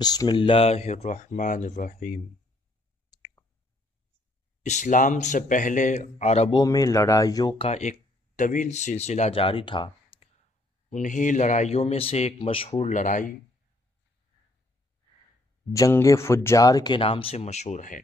بسم اللہ الرحمن الرحیم۔ اسلام سے پہلے عربوں میں لڑائیوں کا ایک طویل سلسلہ جاری تھا۔ انہی لڑائیوں میں سے ایک مشہور لڑائی جنگ فجار کے نام سے مشہور ہے۔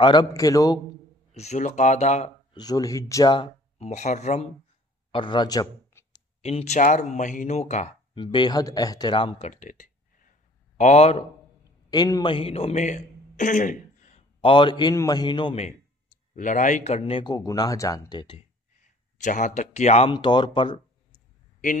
عرب کے لوگ ذوالقعدہ، ذوالحجہ، محرم اور رجب ان 4 مہینوں کا بے حد احترام کرتے تھے اور ان مہینوں میں لڑائی کرنے کو گناہ جانتے تھے، جہاں تک کہ عام طور پر ان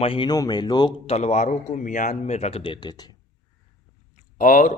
مہینوں میں لوگ تلواروں کو میان میں رکھ دیتے تھے اور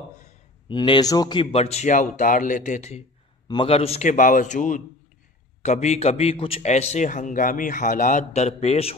نیزوں کی برچیاں اتار لیتے تھے، مگر اس کے باوجود کبھی کبھی کچھ ایسے ہنگامی حالات درپیش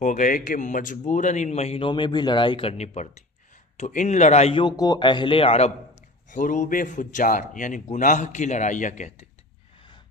ہو گئے کہ مجبوراً ان مہینوں میں بھی لڑائی کرنی پڑتی، تو ان لڑائیوں کو اہل عرب حروب فجار یعنی گناہ کی لڑائیاں کہتے تھے۔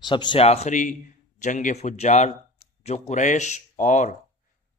سب سے آخری جنگ فجار جو قریش اور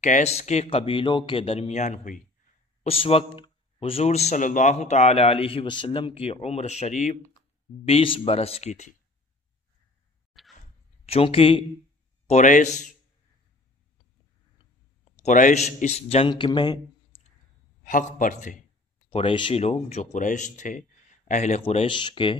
کیس کے قبیلوں کے درمیان ہوئی، اس وقت حضور صلی اللہ تعالی علیہ وسلم کی عمر شریف 20 برس کی تھی۔ چونکہ قریش اس جنگ میں حق پر تھے، قریشی لوگ جو قریش تھے، اہل قریش کے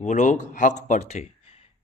وہ لوگ حق پر تھے،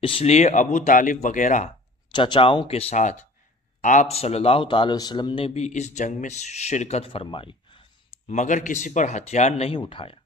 اس لیے ابو طالب وغیرہ چچاؤں کے ساتھ آپ صلی اللہ تعالی وسلم نے بھی اس جنگ میں شرکت فرمائی، مگر کسی پر ہتھیار نہیں اٹھایا،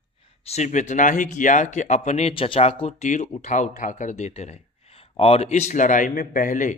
صرف اتنا ہی کیا کہ اپنے چچا کو تیر اٹھا کر دیتے رہے، اور اس لڑائی میں پہلے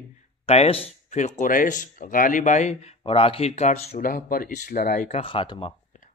قیس پھر قریش غالب آئے اور آخرکار صلح پر اس لڑائی کا خاتمہ ہو گیا۔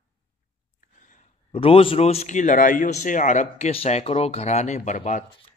روز روز کی لڑائیوں سے عرب کے سینکڑوں گھرانے برباد ہوئے،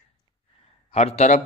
ہر طرف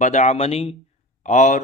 بدامنی اور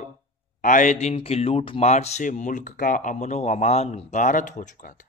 آئے دن کی لوٹ مار سے ملک کا امن و امان غارت ہو چکا تھا۔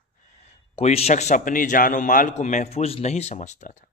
کوئی شخص اپنی جان و مال کو محفوظ نہیں سمجھتا تھا،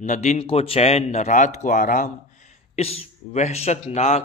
نہ دن کو چین نہ رات کو آرام۔ اس وحشت ناک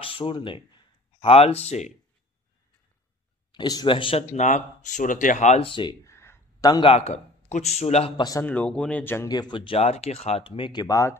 صورتحال سے تنگ آ کر کچھ صلح پسند لوگوں نے جنگ فجار کے خاتمے کے بعد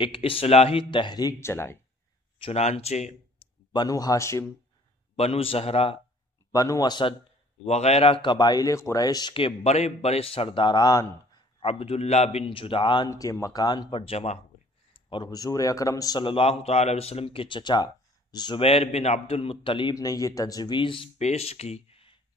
ایک اصلاحی تحریک چلائی۔ چنانچہ بنو ہاشم، بنو زہرہ، بنو اسد وغیرہ قبائل قریش کے بڑے بڑے سرداران عبداللہ بن جدعان کے مکان پر جمع ہوئے اور حضور اکرم صلی اللہ تعالی وسلم کے چچا زبیر بن عبد المطلب نے یہ تجویز پیش کی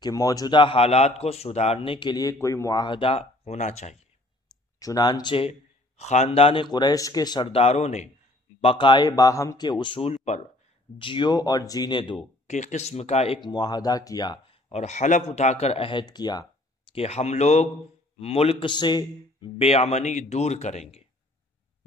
کہ موجودہ حالات کو سدھارنے کے لیے کوئی معاہدہ ہونا چاہیے۔ چنانچہ خاندان قریش کے سرداروں نے بقائے باہم کے اصول پر جیو اور جینے دو کے قسم کا ایک معاہدہ کیا اور حلف اٹھا کر عہد کیا کہ ہم لوگ ملک سے بے امنی دور کریں گے،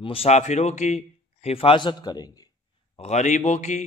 مسافروں کی حفاظت کریں گے، غریبوں کی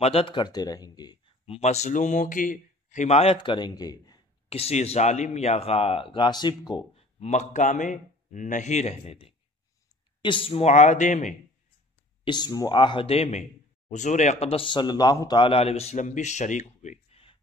مدد کرتے رہیں گے، مظلوموں کی حمایت کریں گے، کسی ظالم یا غاصب کو مکہ میں نہیں رہنے دیں گے۔ اس معاہدے میں حضور اقدس صلی اللہ تعالی علیہ وسلم بھی شریک ہوئے،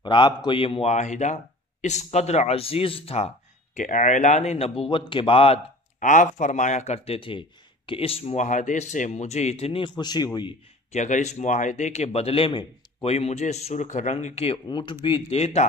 اور آپ کو یہ معاہدہ اس قدر عزیز تھا کہ اعلان نبوت کے بعد آپ فرمایا کرتے تھے کہ اس معاہدے سے مجھے اتنی خوشی ہوئی کہ اگر اس معاہدے کے بدلے میں کوئی مجھے سرخ رنگ کے اونٹ بھی دیتا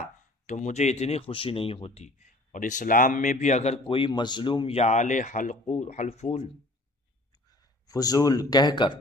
تو مجھے اتنی خوشی نہیں ہوتی، اور اسلام میں بھی اگر کوئی مظلوم یا آل حلفول فضول کہہ کر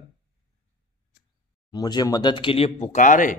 مجھے مدد کے لیے پکارے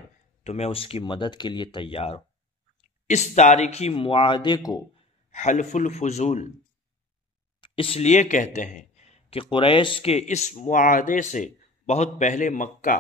تو میں اس کی مدد کے لیے تیار ہوں۔ اس تاریخی معاہدے کو حلف الفضول اس لیے کہتے ہیں کہ قریش کے اس معاہدے سے بہت پہلے مکہ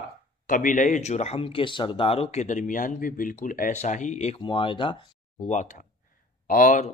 قبیلہ جرہم کے سرداروں کے درمیان بھی بالکل ایسا ہی ایک معاہدہ ہوا تھا، اور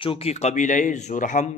چونکہ قبیلہ جرہم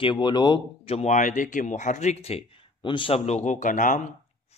کے وہ لوگ جو معاہدے کے محرک تھے، ان سب لوگوں کا نام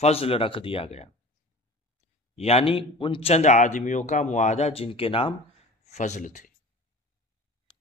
فضل رکھ دیا گیا، یعنی ان چند آدمیوں کا معاہدہ جن کے نام فضل تھے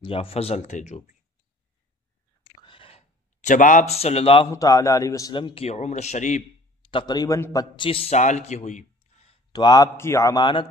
یا فضل تھے جو بھی۔ جب آپ صلی اللہ تعالی علیہ وسلم کی عمر شریف تقریباً 25 سال کی ہوئی تو آپ کی امانت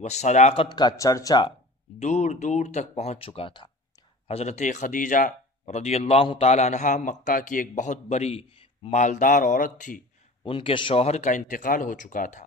و صداقت کا چرچا دور دور تک پہنچ چکا تھا۔ حضرت خدیجہ رضی اللہ تعالی عنہا مکہ کی ایک بہت بڑی مالدار عورت تھی۔ ان کے شوہر کا انتقال ہو چکا تھا۔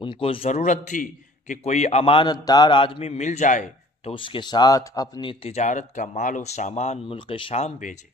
ان کو ضرورت تھی کہ کوئی امانت دار آدمی مل جائے تو اس کے ساتھ اپنی تجارت کا مال و سامان ملک شام بھیجے۔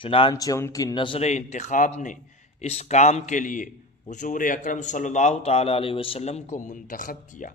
چنانچہ ان کی نظر انتخاب نے اس کام کے لیے حضور اکرم صلی اللہ تعالی علیہ وسلم کو منتخب کیا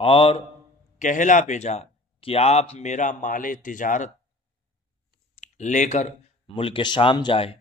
اور کہلا بھیجا کہ آپ میرا مال تجارت لے کر ملک شام جائے،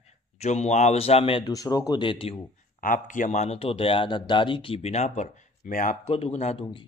جو معاوضہ میں دوسروں کو دیتی ہوں آپ کی امانت و دیانتداری کی بنا پر میں آپ کو دگنا دوں گی۔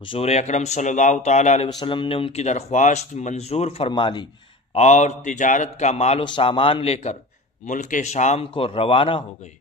حضور اکرم صلی اللہ تعالی علیہ وسلم نے ان کی درخواست منظور فرما لی اور تجارت کا مال و سامان لے کر ملک شام کو روانہ ہو گئے۔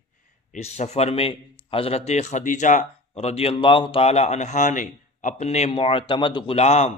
اس سفر میں حضرت خدیجہ رضی اللہ تعالی عنہا نے اپنے معتمد غلام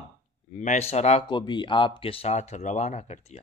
میسرہ کو بھی آپ کے ساتھ روانہ کر دیا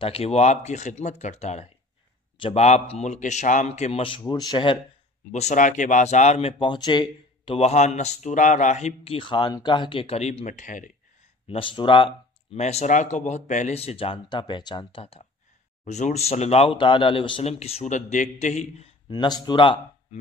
تاکہ وہ آپ کی خدمت کرتا رہے۔ جب آپ ملک شام کے مشہور شہر بصرہ کے بازار میں پہنچے تو وہاں نستورہ راہب کی خانقاہ کے قریب میں ٹھہرے۔ نستورہ میسرہ کو بہت پہلے سے جانتا پہچانتا تھا۔ حضور صلی اللہ تعالی علیہ وسلم کی صورت دیکھتے ہی نستورہ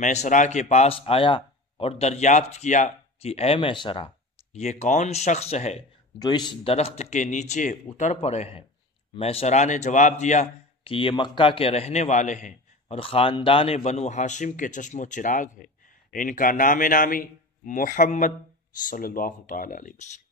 میسرہ کے پاس آیا اور دریافت کیا کہ اے میسرہ، یہ کون شخص ہے جو اس درخت کے نیچے اتر پڑے ہیں؟ میسرہ نے جواب دیا کہ یہ مکہ کے رہنے والے ہیں اور خاندان بنو ہاشم کے چشم و چراغ ہے۔ ان کا نام نامی محمد صلی اللہ تعالی علیہ وسلم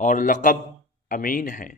اور لقب امین ہے۔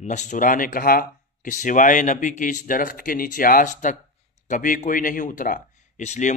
نستورہ نے کہا کہ سوائے نبی کے اس درخت کے نیچے آج تک کبھی کوئی نہیں اترا، اس لیے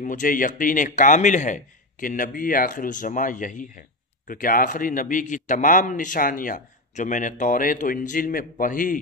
مجھے یقین کامل ہے کہ نبی آخر الزماں یہی ہے، کیونکہ آخری نبی کی تمام نشانیاں جو میں نے توریت و انجیل میں پڑھی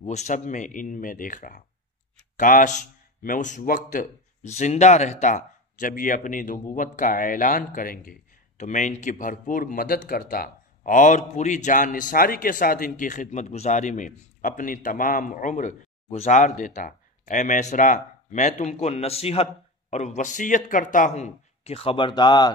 وہ سب میں ان میں دیکھ رہا۔ کاش میں اس وقت زندہ رہتا جب یہ اپنی نبوت کا اعلان کریں گے تو میں ان کی بھرپور مدد کرتا اور پوری جان نثاری کے ساتھ ان کی خدمت گزاری میں اپنی تمام عمر گزار دیتا۔ اے میسرہ، میں تم کو نصیحت اور وصیت کرتا ہوں کہ خبردار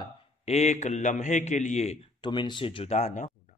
ایک لمحے کے لیے تم ان سے جدا نہ ہونا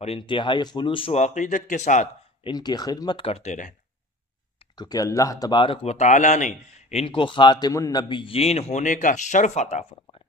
اور انتہائی خلوص و عقیدت کے ساتھ ان کی خدمت کرتے رہنا، کیونکہ اللہ تبارک و تعالی نے ان کو خاتم النبیین ہونے کا شرف عطا فرمایا۔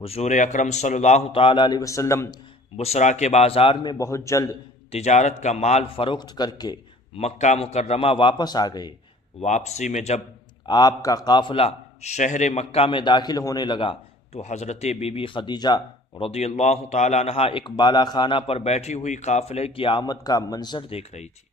حضور اکرم صلی اللہ تعالی علیہ وسلم بصرہ کے بازار میں بہت جلد تجارت کا مال فروخت کر کے مکہ مکرمہ واپس آ گئے۔ واپسی میں جب آپ کا قافلہ شہر مکہ میں داخل ہونے لگا تو حضرت بی بی خدیجہ رضی اللہ تعالی عنہا ایک بالا خانہ پر بیٹھی ہوئی قافلے کی آمد کا منظر دیکھ رہی تھی۔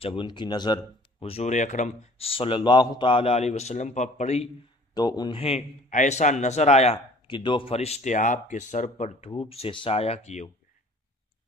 جب ان کی نظر حضور اکرم صلی اللہ تعالی علیہ وسلم پر پڑی تو انہیں ایسا نظر آیا کہ دو فرشتے آپ کے سر پر دھوپ سے سایہ کیے ہوئے۔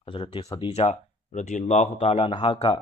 حضرت خدیجہ رضی اللہ تعالی عنہا کا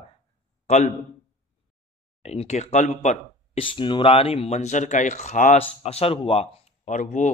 ان کے قلب پر اس نورانی منظر کا ایک خاص اثر ہوا اور وہ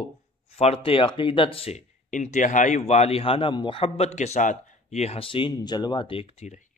فرط عقیدت سے انتہائی والہانہ محبت کے ساتھ یہ حسین جلوہ دیکھتی رہی۔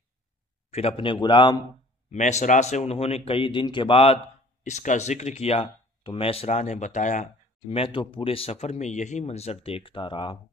پھر اپنے غلام میسرہ سے انہوں نے کئی دن کے بعد اس کا ذکر کیا تو میسرہ نے بتایا کہ میں تو پورے سفر میں یہی منظر دیکھتا رہا ہوں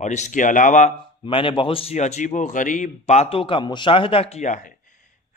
اور اس کے علاوہ میں نے بہت سی عجیب و غریب باتوں کا مشاہدہ کیا ہے۔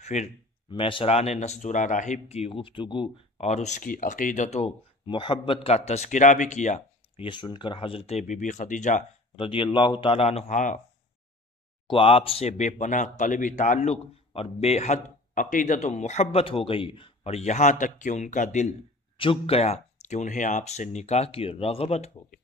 پھر میسرہ نے نستورہ راہب کی گفتگو اور اس کی عقیدت و محبت کا تذکرہ بھی کیا۔ یہ سن کر حضرت بی بی خدیجہ رضی اللہ تعالیٰ عنہا کو آپ سے بے پناہ قلبی تعلق اور بے حد عقیدت و محبت ہو گئی اور یہاں تک کہ ان کا دل جھک گیا کہ انہیں آپ سے نکاح کی رغبت ہو گئی۔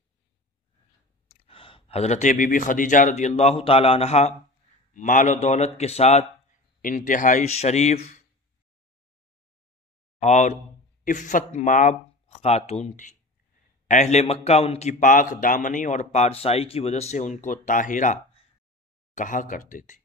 حضرت بی بی خدیجہ رضی اللہ تعالیٰ عنہا مال و دولت کے ساتھ انتہائی شریف اور عفت مآب خاتون تھی۔ اہل مکہ ان کی پاک دامنی اور پارسائی کی وجہ سے ان کو طاہرہ کہا کرتے تھے۔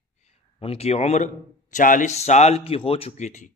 ان کی عمر 40 سال کی ہو چکی تھی۔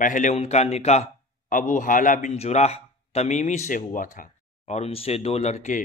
پہلے ان کا نکاح ابو حالہ بن جراح تمیمی سے ہوا تھا اور ان سے 2 لڑکے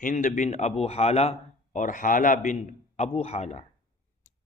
ہند بن ابو حالہ اور حالہ بن ابو حالہ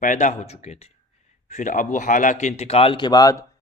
پیدا ہو چکے تھے۔ پھر ابو حالہ کے انتقال کے بعد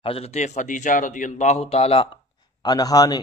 حضرت خدیجہ رضی اللہ تعالی عنہا نے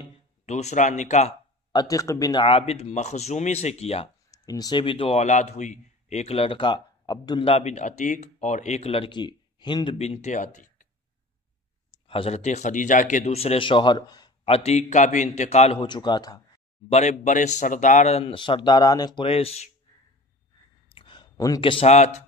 دوسرا نکاح عتق بن عابد مخزومی سے کیا۔ ان سے بھی 2 اولاد ہوئی، ایک لڑکا عبداللہ بن عتیق اور ایک لڑکی ہند بنت عتیق۔ حضرت خدیجہ کے دوسرے شوہر عتیق کا بھی انتقال ہو چکا تھا۔ بڑے بڑے سرداران قریش ان کے ساتھ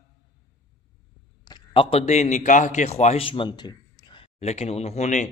عقد نکاح کے خواہش مند تھے، لیکن انہوں نے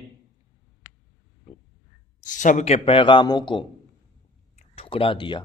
سب کے پیغاموں کو ٹھکرا دیا،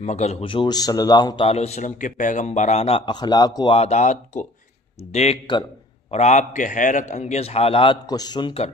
مگر حضور صلی اللہ تعالی وسلم کے پیغمبرانہ اخلاق و عادات کو دیکھ کر اور آپ کے حیرت انگیز حالات کو سن کر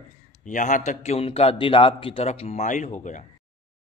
یہاں تک کہ ان کا دل آپ کی طرف مائل ہو گیا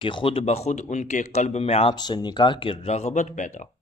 کہ خود بخود ان کے قلب میں آپ سے نکاح کی رغبت پیدا ہو۔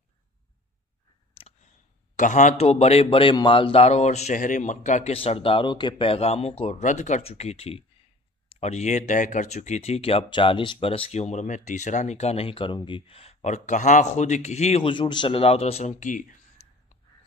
کہاں تو بڑے بڑے مالداروں اور شہر مکہ کے سرداروں کے پیغاموں کو رد کر چکی تھی اور یہ طے کر چکی تھی کہ اب 40 برس کی عمر میں تیسرا نکاح نہیں کروں گی، اور کہاں خود ہی حضور صلی اللہ علیہ وسلم کی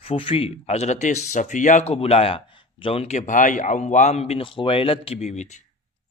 پھوپھی حضرت صفیہ کو بلایا جو ان کے بھائی عوام بن خویلد کی بیوی تھی۔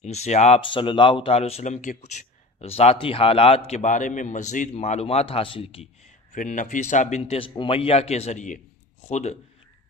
ان سے آپ صلی اللہ تعالی وسلم کے کچھ ذاتی حالات کے بارے میں مزید معلومات حاصل کی۔ پھر نفیسہ بنت امیہ کے ذریعے خود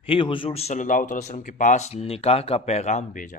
ہی حضور صلی اللہ علیہ وسلم کے پاس نکاح کا پیغام بھیجا۔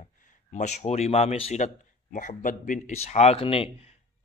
مشہور امام سیرت محبت بن اسحاق نے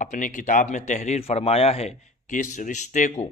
اپنی کتاب میں تحریر فرمایا ہے کہ اس رشتے کو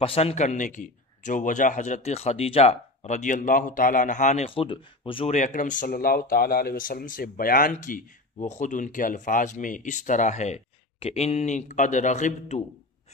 پسند کرنے کی جو وجہ حضرت خدیجہ رضی اللہ تعالی عنہا نے خود حضور اکرم صلی اللہ تعالی علیہ وسلم سے بیان کی، وہ خود ان کے الفاظ میں اس طرح ہے کہ انی قد رغبت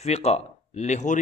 فقہ لہر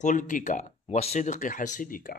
خلقی کا وصدق حسدی کا،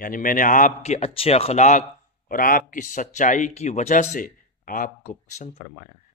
یعنی میں نے آپ کے اچھے اخلاق اور آپ کی سچائی کی وجہ سے آپ کو پسند فرمایا ہے،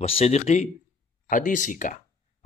وصدقی حدیثی کا،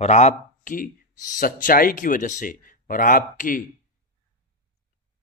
اور آپ کی سچائی کی وجہ سے اور آپ کی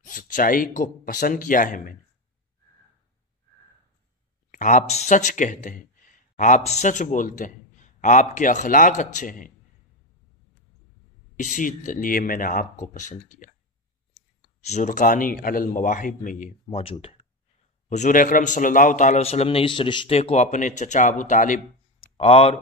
سچائی کو پسند کیا ہے میں نے۔ آپ سچ کہتے ہیں، آپ سچ بولتے ہیں، آپ کے اخلاق اچھے ہیں، اسی لیے میں نے آپ کو پسند کیا۔ زرقانی علی المواہب میں یہ موجود ہے۔ حضور اکرم صلی اللہ تعالی وسلم نے اس رشتے کو اپنے چچا ابو طالب اور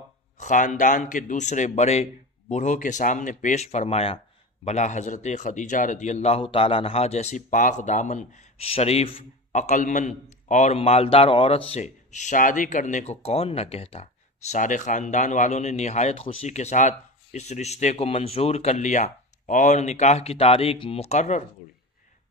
خاندان کے دوسرے بڑے بوڑھوں کے سامنے پیش فرمایا۔ بھلا حضرت خدیجہ رضی اللہ تعالیٰ عنہا جیسی پاک دامن، شریف، عقل مند اور مالدار عورت سے شادی کرنے کو کون نہ کہتا۔ سارے خاندان والوں نے نہایت خوشی کے ساتھ اس رشتے کو منظور کر لیا اور نکاح کی تاریخ مقرر ہوئی،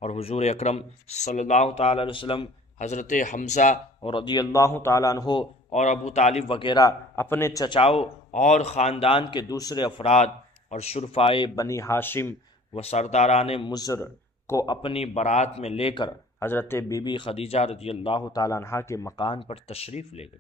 اور حضور اکرم صلی اللہ تعالی علیہ وسلم حضرت حمزہ رضی اللہ تعالیٰ عنہ اور ابو طالب وغیرہ اپنے چچاؤں اور خاندان کے دوسرے افراد اور شرفائے بنی ہاشم و سرداران مضر کو اپنی بارات میں لے کر حضرت بی بی خدیجہ رضی اللہ تعالیٰ عنہ کے مکان پر تشریف لے گئے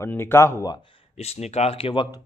اور نکاح ہوا۔ اس نکاح کے وقت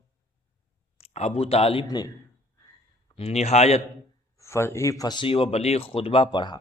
ابو طالب نے نہایت ہی فصیح و بلیغ خطبہ پڑھا۔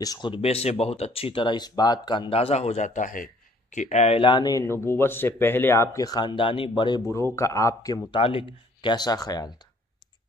اس خطبے سے بہت اچھی طرح اس بات کا اندازہ ہو جاتا ہے کہ اعلان نبوت سے پہلے آپ کے خاندانی بڑے بوڑھوں کا آپ کے متعلق کیسا خیال تھا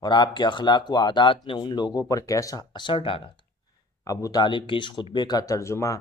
اور آپ کے اخلاق و عادات نے ان لوگوں پر کیسا اثر ڈالا تھا۔ ابو طالب کے اس خطبے کا ترجمہ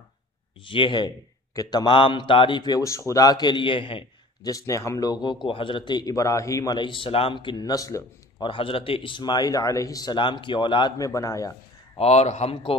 یہ ہے کہ تمام تعریفیں اس خدا کے لیے ہیں جس نے ہم لوگوں کو حضرت ابراہیم علیہ السلام کی نسل اور حضرت اسماعیل علیہ السلام کی اولاد میں بنایا، اور ہم کو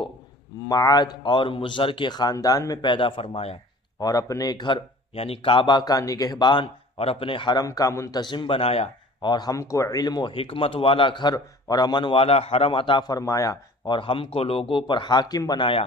معاد اور مضر کے خاندان میں پیدا فرمایا، اور اپنے گھر یعنی کعبہ کا نگہبان اور اپنے حرم کا منتظم بنایا، اور ہم کو علم و حکمت والا گھر اور امن والا حرم عطا فرمایا، اور ہم کو لوگوں پر حاکم بنایا۔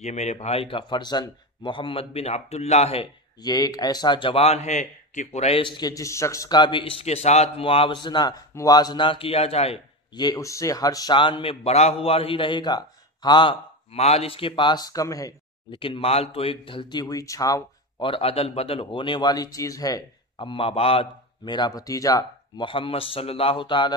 یہ میرے بھائی کا فرزند محمد بن عبداللہ ہے۔ یہ ایک ایسا جوان ہے کہ قریش کے جس شخص کا بھی اس کے ساتھ موازنہ کیا جائے یہ اس سے ہر شان میں بڑا ہوا ہی رہے گا۔ ہاں، مال اس کے پاس کم ہے، لیکن مال تو ایک ڈھلتی ہوئی چھاؤں اور عدل بدل ہونے والی چیز ہے۔ اما بعد، میرا بھتیجا محمد صلی اللہ تعالی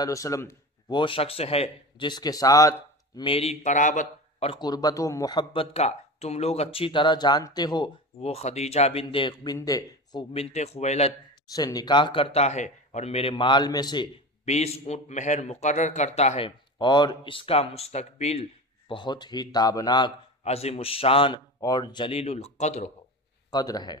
علیہ وسلم وہ شخص ہے جس کے ساتھ میری قرابت اور قربت و محبت کا تم لوگ اچھی طرح جانتے ہو۔ وہ خدیجہ بنت خویلد سے نکاح کرتا ہے اور میرے مال میں سے 20 اونٹ مہر مقرر کرتا ہے، اور اس کا مستقبل بہت ہی تابناک، عظیم الشان اور جلیل القدر ہے۔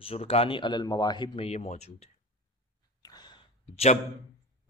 زرقانی علی المواہب میں یہ موجود ہے۔ جب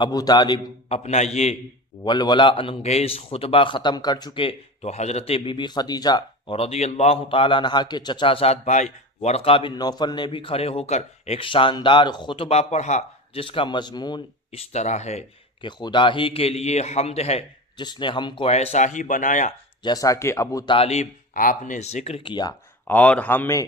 ابو طالب اپنا یہ ولولہ انگیز خطبہ ختم کر چکے تو حضرت بی بی خدیجہ رضی اللہ تعالیٰ عنہا کے چچا زاد بھائی ورقہ بن نوفل نے بھی کھڑے ہو کر ایک شاندار خطبہ پڑھا، جس کا مضمون اس طرح ہے کہ خدا ہی کے لیے حمد ہے جس نے ہم کو ایسا ہی بنایا جیسا کہ ابو طالب آپ نے ذکر کیا، اور ہمیں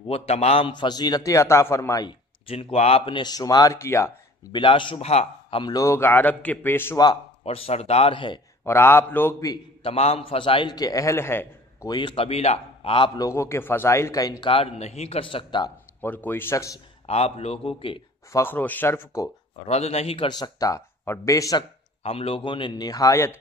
وہ تمام فضیلتیں عطا فرمائی جن کو آپ نے شمار کیا۔ بلا شبہ ہم لوگ عرب کے پیشوا اور سردار ہے، اور آپ لوگ بھی تمام فضائل کے اہل ہے۔ کوئی قبیلہ آپ لوگوں کے فضائل کا انکار نہیں کر سکتا، اور کوئی شخص آپ لوگوں کے فخر و شرف کو رد نہیں کر سکتا، اور بے شک ہم لوگوں نے نہایت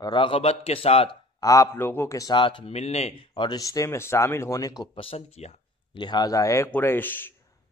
رغبت کے ساتھ آپ لوگوں کے ساتھ ملنے اور رشتے میں شامل ہونے کو پسند کیا۔ لہذا اے قریش،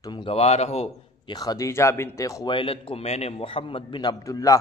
تم گواہ رہو کہ خدیجہ بنت خویلد کو میں نے محمد بن عبداللہ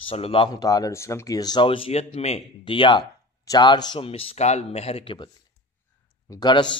صلی اللہ تعالی علیہ وسلم کی زوجیت میں دیا 400 مسکال مہر کے بدلے۔ غرض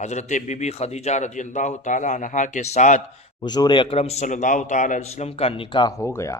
حضرت بی بی خدیجہ رضی اللہ تعالی عنہا کے ساتھ حضور اکرم صلی اللہ تعالی علیہ وسلم کا نکاح ہو گیا،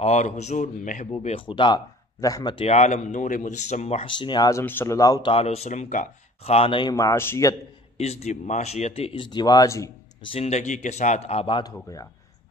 اور حضور محبوب خدا رحمت عالم نور مجسم محسن اعظم صلی اللہ تعالی وسلم کا خانہ معاشیت ازدواجی زندگی کے ساتھ آباد ہو گیا۔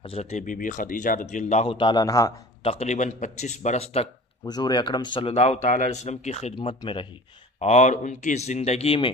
حضرت بی بی خدیجہ رضی اللہ تعالی عنہا تقریباً 25 برس تک حضور اکرم صلی اللہ تعالی علیہ وسلم کی خدمت میں رہی، اور ان کی زندگی میں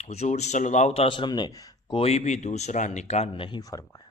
حضور صلی اللہ تعالی وسلم نے کوئی بھی دوسرا نکاح نہیں فرمایا،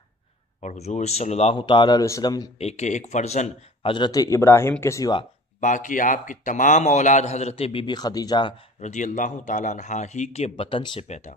اور حضور صلی اللہ تعالی علیہ وسلم ایک فرزند حضرت ابراہیم کے سوا باقی آپ کی تمام اولاد حضرت بی بی خدیجہ رضی اللہ تعالی عنہا ہی کے بطن سے پیدا،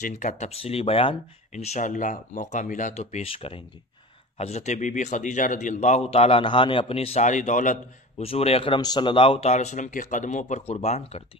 جن کا تفصیلی بیان انشاءاللہ موقع ملا تو پیش کریں گے۔ حضرت بی بی خدیجہ رضی اللہ تعالی عنہا نے اپنی ساری دولت حضور اکرم صلی اللہ تعالی وسلم کے قدموں پر قربان کر دی،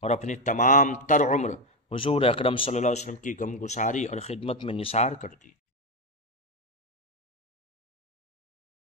اور اپنی تمام تر عمر حضور اکرم صلی اللہ علیہ وسلم کی غمگساری اور خدمت میں نثار کر دی۔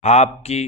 آپ کی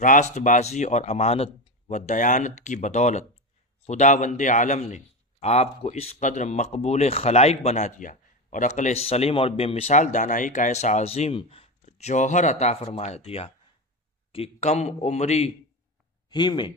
راست بازی اور امانت و دیانت کی بدولت خداوند عالم نے آپ کو اس قدر مقبول خلائق بنا دیا، اور عقل سلیم اور بے مثال دانائی کا ایسا عظیم جوہر عطا فرما دیا کہ کم عمری ہی میں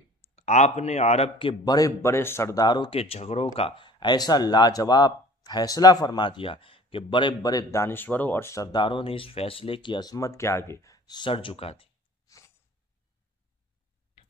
آپ نے عرب کے بڑے بڑے سرداروں کے جھگڑوں کا ایسا لاجواب فیصلہ فرما دیا کہ بڑے بڑے دانشوروں اور سرداروں نے اس فیصلے کی عظمت کے آگے سر جھکا دی،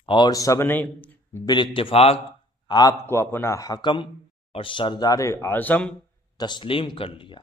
اور سب نے بالاتفاق آپ کو اپنا حکم اور سردار اعظم تسلیم کر لیا۔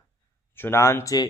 چنانچہ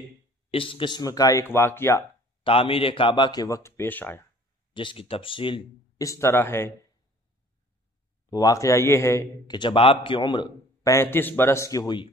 اس قسم کا ایک واقعہ تعمیر کعبہ کے وقت پیش آیا، جس کی تفصیل اس طرح ہے۔ واقعہ یہ ہے کہ جب آپ کی عمر 35 برس کی ہوئی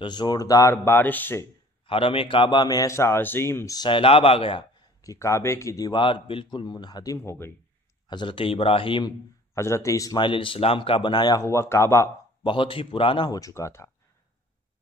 تو زوردار بارش سے حرم کعبہ میں ایسا عظیم سیلاب آ گیا کہ کعبے کی دیوار بالکل منہدم ہو گئی۔ حضرت ابراہیم حضرت اسماعیل علیہ السلام کا بنایا ہوا کعبہ بہت ہی پرانا ہو چکا تھا۔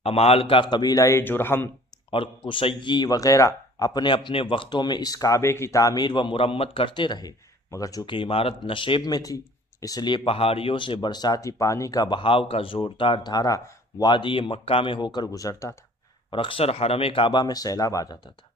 امال کا قبیلہ جرہم اور قصی وغیرہ اپنے اپنے وقتوں میں اس کعبے کی تعمیر و مرمت کرتے رہے، مگر چونکہ عمارت نشیب میں تھی اس لیے پہاڑیوں سے برساتی پانی کا بہاؤ کا زوردار دھارا وادی مکہ میں ہو کر گزرتا تھا، اور اکثر حرم کعبہ میں سیلاب آ جاتا تھا۔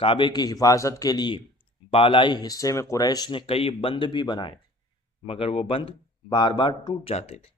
کعبے کی حفاظت کے لیے بالائی حصے میں قریش نے کئی بند بھی بنائے تھے، مگر وہ بند بار بار ٹوٹ جاتے تھے۔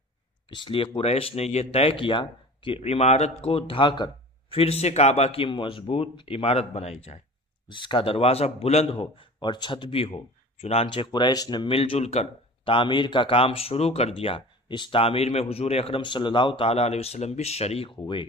اس لیے قریش نے یہ طے کیا کہ عمارت کو ڈھا کر پھر سے کعبہ کی مضبوط عمارت بنائی جائے، جس کا دروازہ بلند ہو اور چھت بھی ہو۔ چنانچہ قریش نے مل جل کر تعمیر کا کام شروع کر دیا۔ اس تعمیر میں حضور اکرم صلی اللہ تعالی علیہ وسلم بھی شریک ہوئے،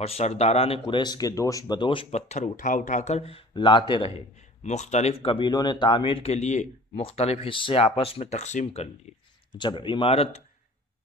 اور سرداران قریش کے دوش بدوش پتھر اٹھا اٹھا کر لاتے رہے۔ مختلف قبیلوں نے تعمیر کے لیے مختلف حصے آپس میں تقسیم کر لیے۔ جب عمارت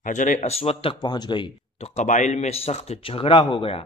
حجر اسود تک پہنچ گئی تو قبائل میں سخت جھگڑا ہو گیا۔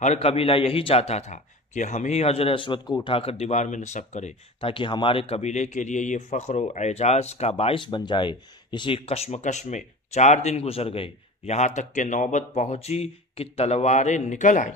ہر قبیلہ یہی چاہتا تھا کہ ہم ہی حجر اسود کو اٹھا کر دیوار میں نصب کرے تاکہ ہمارے قبیلے کے لیے یہ فخر و اعزاز کا باعث بن جائے۔ اسی کشمکش میں 4 دن گزر گئے، یہاں تک کہ نوبت پہنچی کہ تلواریں نکل آئی۔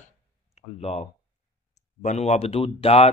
اللہ! بنو عبدالدار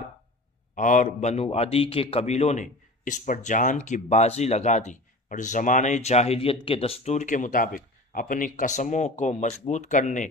اور بنو عدی کے قبیلوں نے اس پر جان کی بازی لگا دی، اور زمانہ جاہلیت کے دستور کے مطابق اپنی قسموں کو مضبوط کرنے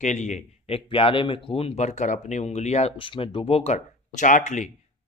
کے لیے ایک پیالے میں خون بھر کر اپنی انگلیاں اس میں ڈبو کر چاٹ لی،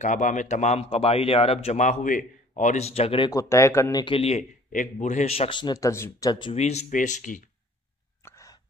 کعبہ میں تمام قبائل عرب جمع ہوئے اور اس جھگڑے کو طے کرنے کے لیے ایک بوڑھے شخص نے تجویز پیش کی۔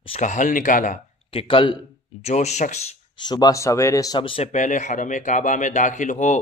اس کا حل نکالا کہ کل جو شخص صبح سویرے سب سے پہلے حرم کعبہ میں داخل ہو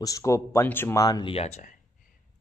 اس کو پنچ مان لیا جائے،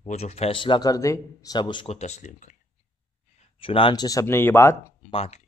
وہ جو فیصلہ کر دے سب اس کو تسلیم کر لیں۔ چنانچہ سب نے یہ بات مان لی۔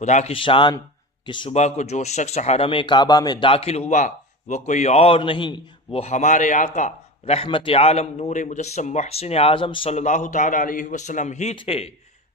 خدا کی شان کہ صبح کو جو شخص حرم کعبہ میں داخل ہوا وہ کوئی اور نہیں، وہ ہمارے آقا رحمت عالم نور مجسم محسن اعظم صلی اللہ تعالی علیہ وسلم ہی تھے۔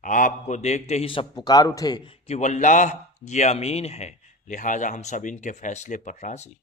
آپ کو دیکھتے ہی سب پکار اٹھے کہ واللہ یہ امین ہے، لہذا ہم سب ان کے فیصلے پر راضی۔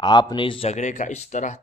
آپ نے اس جھگڑے کا اس طرح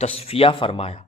تصفیہ فرمایا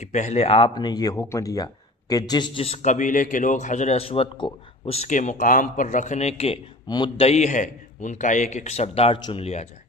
کہ پہلے آپ نے یہ حکم دیا کہ جس جس قبیلے کے لوگ حجر اسود کو اس کے مقام پر رکھنے کے مدعی ہے ان کا ایک ایک سردار چن لیا جائے۔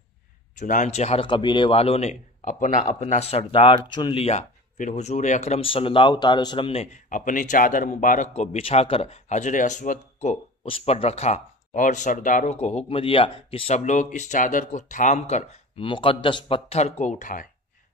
چنانچہ ہر قبیلے والوں نے اپنا اپنا سردار چن لیا۔ پھر حضور اکرم صلی اللہ تعالی وسلم نے اپنی چادر مبارک کو بچھا کر حجر اسود کو اس پر رکھا اور سرداروں کو حکم دیا کہ سب لوگ اس چادر کو تھام کر مقدس پتھر کو اٹھائے۔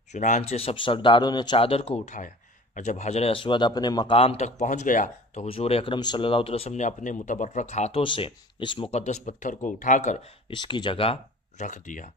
چنانچہ سب سرداروں نے چادر کو اٹھایا، اور جب حجر اسود اپنے مقام تک پہنچ گیا تو حضور اکرم صلی اللہ علیہ وسلم نے اپنے متبرک ہاتھوں سے اس مقدس پتھر کو اٹھا کر اس کی جگہ رکھ دیا۔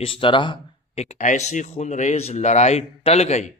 اس طرح ایک ایسی خون ریز لڑائی ٹل گئی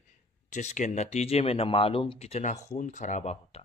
جس کے نتیجے میں نہ معلوم کتنا خون خرابہ ہوتا۔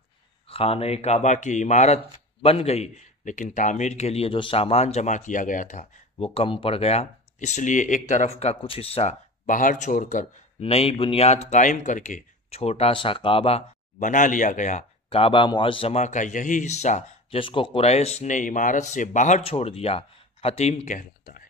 خانہ کعبہ کی عمارت بن گئی، لیکن تعمیر کے لیے جو سامان جمع کیا گیا تھا وہ کم پڑ گیا، اس لیے ایک طرف کا کچھ حصہ باہر چھوڑ کر نئی بنیاد قائم کر کے چھوٹا سا کعبہ بنا لیا گیا۔ کعبہ معظمہ کا یہی حصہ جس کو قریش نے عمارت سے باہر چھوڑ دیا حتیم کہلاتا ہے،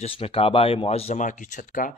جس میں کعبہ معظمہ کی چھت کا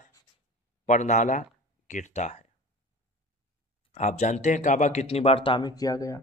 پرنالہ گرتا ہے۔ آپ جانتے ہیں کعبہ کتنی بار تعمیر کیا گیا؟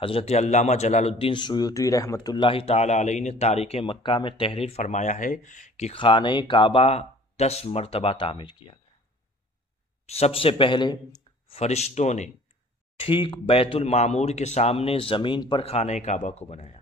حضرت علامہ جلال الدین سیوطی رحمۃ اللہ تعالی علیہ نے تاریخ مکہ میں تحریر فرمایا ہے کہ خانہ کعبہ 10 مرتبہ تعمیر کیا گیا۔ سب سے پہلے فرشتوں نے ٹھیک بیت المعمور کے سامنے زمین پر خانہ کعبہ کو بنایا،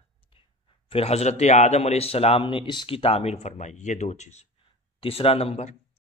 پھر حضرت آدم علیہ السلام نے اس کی تعمیر فرمائی، یہ 2 چیز۔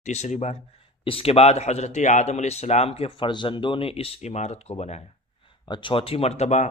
تیسری بار اس کے بعد حضرت آدم علیہ السلام کے فرزندوں نے اس عمارت کو بنایا، اور چوتھی مرتبہ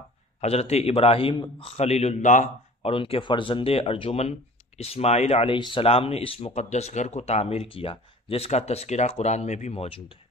حضرت ابراہیم خلیل اللہ اور ان کے فرزند ارجمن اسماعیل علیہ السلام نے اس مقدس گھر کو تعمیر کیا، جس کا تذکرہ قرآن میں بھی موجود ہے۔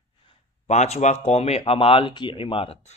5واں قوم امال کی عمارت۔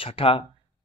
6واں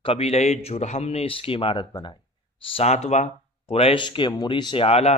قبیلہ جرہم نے اس کی عمارت بنائی۔ 7واں قریش کے مری سے اعلیٰ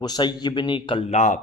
قصی بن کلاب۔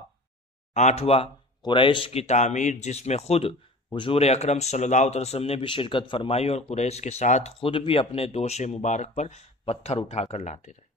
8واں قریش کی تعمیر جس میں خود حضور اکرم صلی اللہ علیہ وسلم نے بھی شرکت فرمائی اور قریش کے ساتھ خود بھی اپنے دوش مبارک پر پتھر اٹھا کر لاتے رہے۔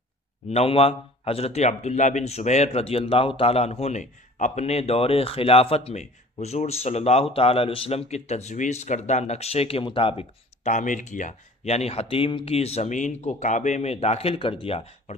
9واں حضرت عبداللہ بن زبیر رضی اللہ تعالیٰ عنہ نے اپنے دور خلافت میں حضور صلی اللہ تعالیٰ علیہ وسلم کی تجویز کردہ نقشے کے مطابق تعمیر کیا، یعنی حتیم کی زمین کو کعبے میں داخل کر دیا اور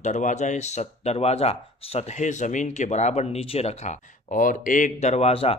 دروازہ سطح زمین کے برابر نیچے رکھا، اور ایک دروازہ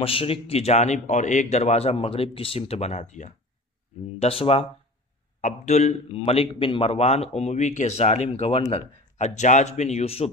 مشرق کی جانب اور ایک دروازہ مغرب کی سمت بنا دیا۔ 10واں عبد الملک بن مروان اموی کے ظالم گورنر حجاج بن یوسف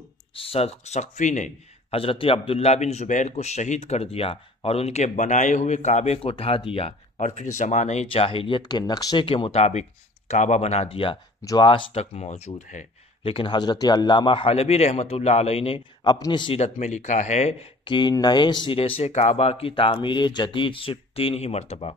ثقفی نے حضرت عبداللہ بن زبیر کو شہید کر دیا اور ان کے بنائے ہوئے کعبے کو ڈھا دیا، اور پھر زمانہ جاہلیت کے نقشے کے مطابق کعبہ بنا دیا جو آج تک موجود ہے۔ لیکن حضرت علامہ حلبی رحمۃ اللہ علیہ نے اپنی سیرت میں لکھا ہے کہ نئے سرے سے کعبہ کی تعمیر جدید صرف 3 ہی مرتبہ۔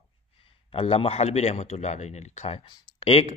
علامہ حلبی رحمۃ اللہ علیہ نے لکھا ہے، ایک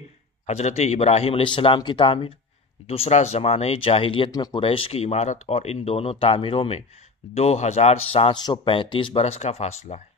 حضرت ابراہیم علیہ السلام کی تعمیر، دوسرا زمانہ جاہلیت میں قریش کی عمارت، اور ان دونوں تعمیروں میں 2735 برس کا فاصلہ ہے۔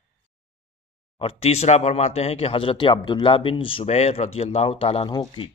اور تیسرا فرماتے ہیں کہ حضرت عبداللہ بن زبیر رضی اللہ تعالیٰ عنہ کی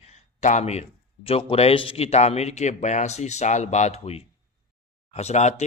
تعمیر جو قریش کی تعمیر کے 82 سال بعد ہوئی۔ حضرات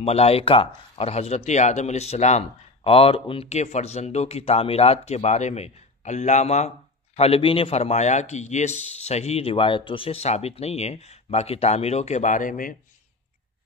ملائکہ اور حضرت آدم علیہ السلام اور ان کے فرزندوں کی تعمیرات کے بارے میں علامہ حلبی نے فرمایا کہ یہ صحیح روایتوں سے ثابت نہیں ہے، باقی تعمیروں کے بارے میں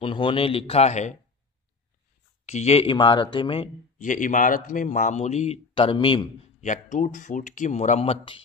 انہوں نے لکھا ہے کہ یہ عمارت میں معمولی ترمیم یا ٹوٹ پھوٹ کی مرمت تھی،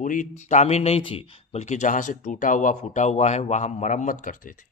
پوری تعمیر نہیں تھی، بلکہ جہاں سے ٹوٹا ہوا پھوٹا ہوا ہے وہاں مرمت کرتے تھے،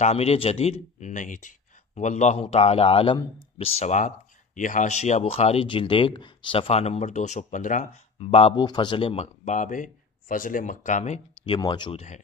تعمیر جدید نہیں تھی۔ واللہ تعالی عالم بالصواب۔ یہ حاشیہ بخاری جلد 1 صفحہ نمبر 215 باب فضل مکہ میں یہ موجود ہے۔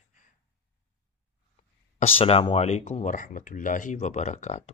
السلام علیکم ورحمۃ اللہ وبرکاتہ۔